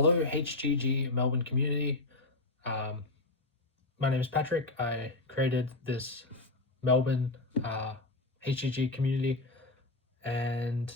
Hello, HGG Melbourne community. Um, my name is Patrick. I created this Melbourne HGG community, and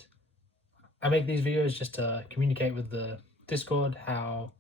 I make these videos just to communicate with the Discord how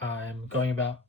I'm going about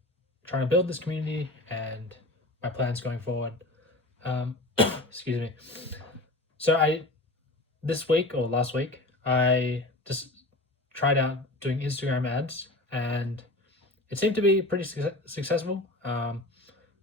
trying to build this community and my plans going forward. Excuse me. So this week or last week, I just tried out doing Instagram ads, and it seemed to be pretty successful.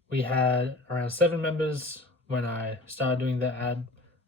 We had around 7 members when I started doing the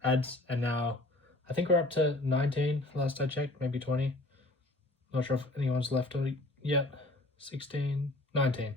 ads, and now I think we're up to 19 last I checked, maybe 20. Not sure if anyone's left yet. 16, 19.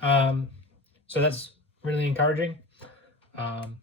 So that's really encouraging. I've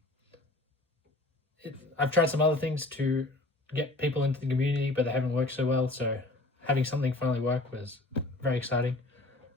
tried some other things to get people into the community, but they haven't worked so well. So having something finally work was very exciting.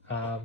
But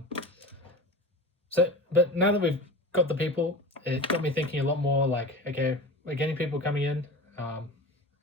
now that we've got the people, it got me thinking a lot more like, okay, we're getting people coming in,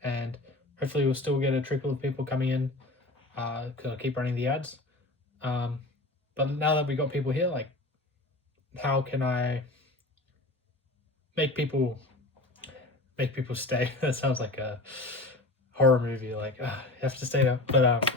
and hopefully we'll still get a trickle of people coming in, because I'll keep running the ads. But now that we got people here, like, how can I make people stay? That sounds like a horror movie, like, you have to stay now. But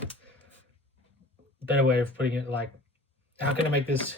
better way of putting it, like, how can I make this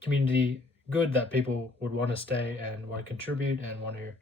community good that people would want to stay and want to contribute and want to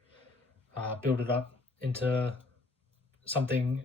build it up into something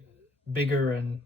bigger and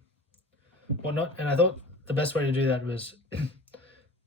whatnot. And I thought the best way to do that was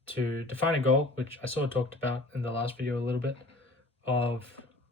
to define a goal, which I sort of talked about in the last video a little bit, of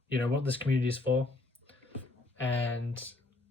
what this community is for, and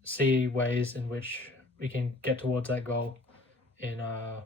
see ways in which we can get towards that goal in a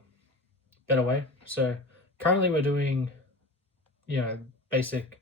better way. So currently we're doing basic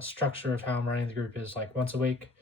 structure of how I'm running the group is like once a week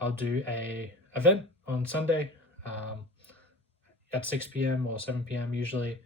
I'll do a event on Sunday at 6 p.m. or 7 p.m. usually,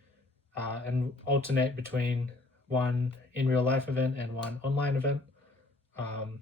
and alternate between one in real life event and one online event. And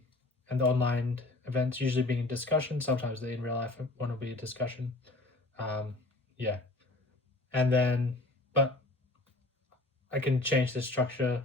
the online events usually being a discussion. Sometimes the in real life one will be a discussion. And then, but I can change the structure.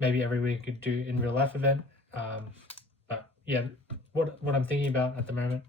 Maybe every week I could do in real life event. But yeah, what I'm thinking about at the moment.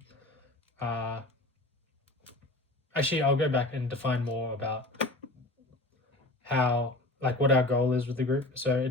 Actually, I'll go back and define more about how, like, what our goal is with the group. So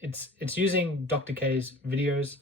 it's using Dr. K's videos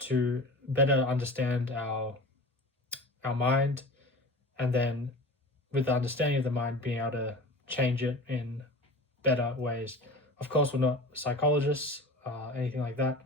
to better understand our mind, and then with the understanding of the mind, being able to change it in better ways. Of course, we're not psychologists, anything like that,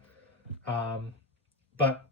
but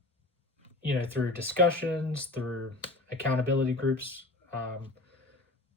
through discussions, through accountability groups,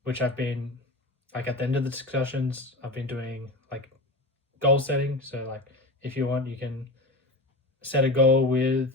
which I've been, like, at the end of the discussions, I've been doing like goal setting. So like, if you want, you can set a goal with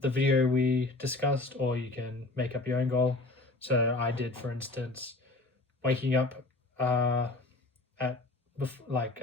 the video we discussed, or you can make up your own goal. So I did, for instance, waking up at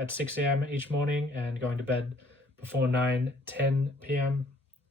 6 a.m. each morning and going to bed before 10 p.m.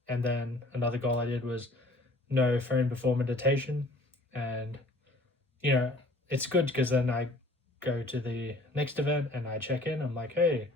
And then another goal I did was no phone before meditation. And it's good because then I go to the next event and I check in. I'm like, hey,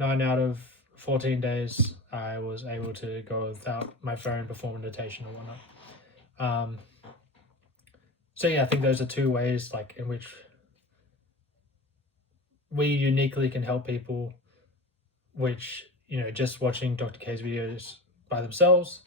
9 out of 14 days I was able to go without my phone before meditation or whatnot. So yeah, I think those are two ways like in which we uniquely can help people, which just watching Dr. K's videos by themselves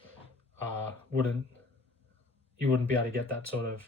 you wouldn't be able to get that sort of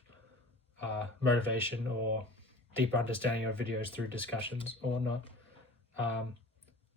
motivation or deeper understanding of videos through discussions or whatnot.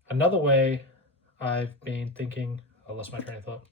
Another way I've been thinking, I lost my train of thought.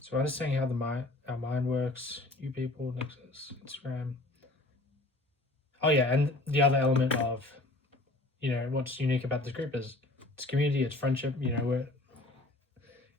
So understanding how our mind works, you people, Nexus, Instagram. Oh yeah, and the other element of what's unique about this group is it's community, it's friendship. We're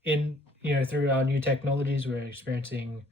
in through our new technologies, we're experiencing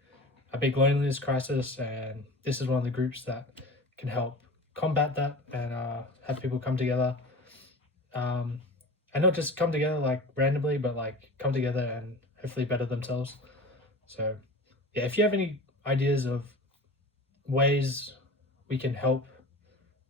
a big loneliness crisis, and this is one of the groups that can help combat that and have people come together, and not just come together like randomly, but like come together and hopefully better themselves. So yeah, if you have any ideas of ways we can help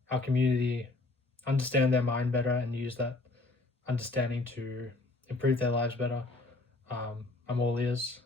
our community understand their mind better and use that understanding to improve their lives better, I'm all ears.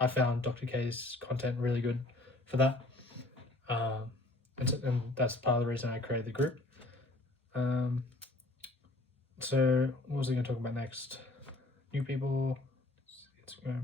I found Dr. K's content really good for that. And that's part of the reason I created the group. So what was I going to talk about next? New people, Instagram.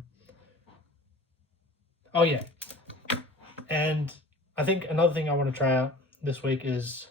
Oh yeah, and I think another thing I want to try out this week is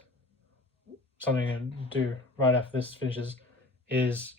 something I'm going to do right after this finishes. Is,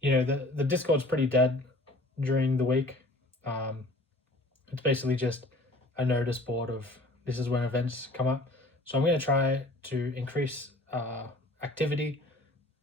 the Discord's pretty dead during the week. It's basically just a notice board of this is when events come up. So I'm going to try to increase activity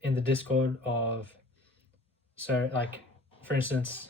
in the Discord like, for instance,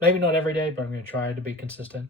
maybe not every day, but I'm going to try to be consistent.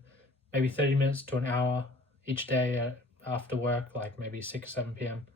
Maybe 30 minutes to an hour each day after work, like maybe 6 or 7 p.m.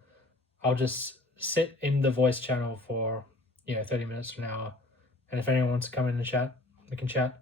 I'll just sit in the voice channel for 30 minutes to an hour, and if anyone wants to come in and chat, we can chat.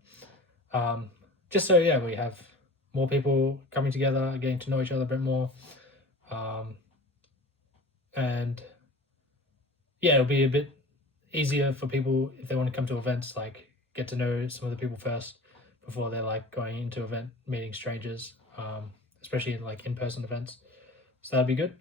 Just so we have more people coming together, getting to know each other a bit more, and it'll be a bit easier for people if they want to come to events, like get to know some of the people first before they're like going into event meeting strangers, especially in like in-person events. So that'd be good.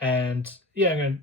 And I'm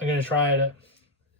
gonna try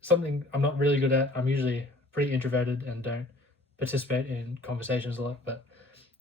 something I'm not really good at. I'm usually pretty introverted and don't participate in conversations a lot, but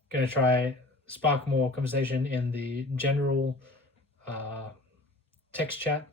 I'm gonna try spark more conversation in the general text chat.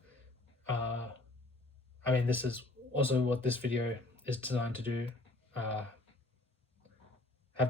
This is also what this video is designed to do. Have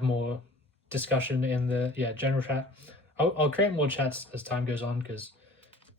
more discussion in the general chat. I'll create more chats as time goes on, because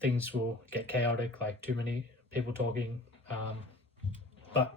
things will get chaotic, like too many people talking. But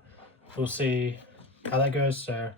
we'll see how that goes. So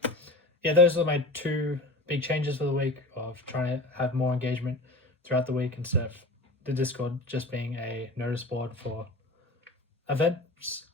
those are my 2 big changes for the week, of trying to have more engagement throughout the week instead of the Discord just being a notice board for events.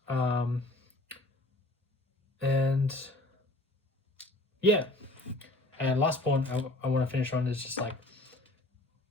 And last point I want to finish on is just like,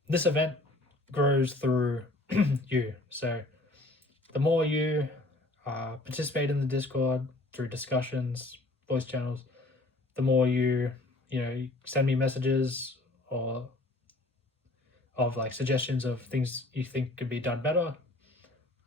this event grows through you. So the more you participate in the Discord through discussions, voice channels, the more you send me messages or of like suggestions of things you think could be done better.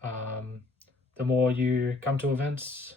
The more you come to events,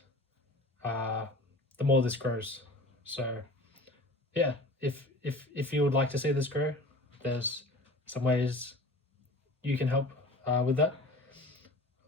the more this grows. So if you would like to see this grow, there's some ways you can help with that.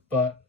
But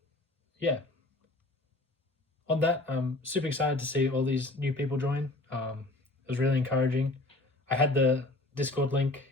on that, I'm super excited to see all these new people join. It was really encouraging. I had the Discord link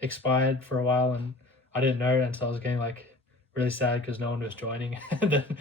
expired for a while, and I didn't know until I was getting like really sad because no one was joining. And then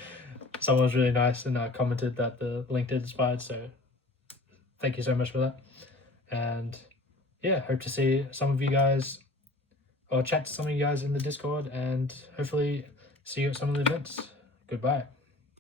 someone was really nice and commented that the link did expired. So thank you so much for that. And hope to see some of you guys, or chat to some of you guys in the Discord, and hopefully see you at some of the events. Goodbye.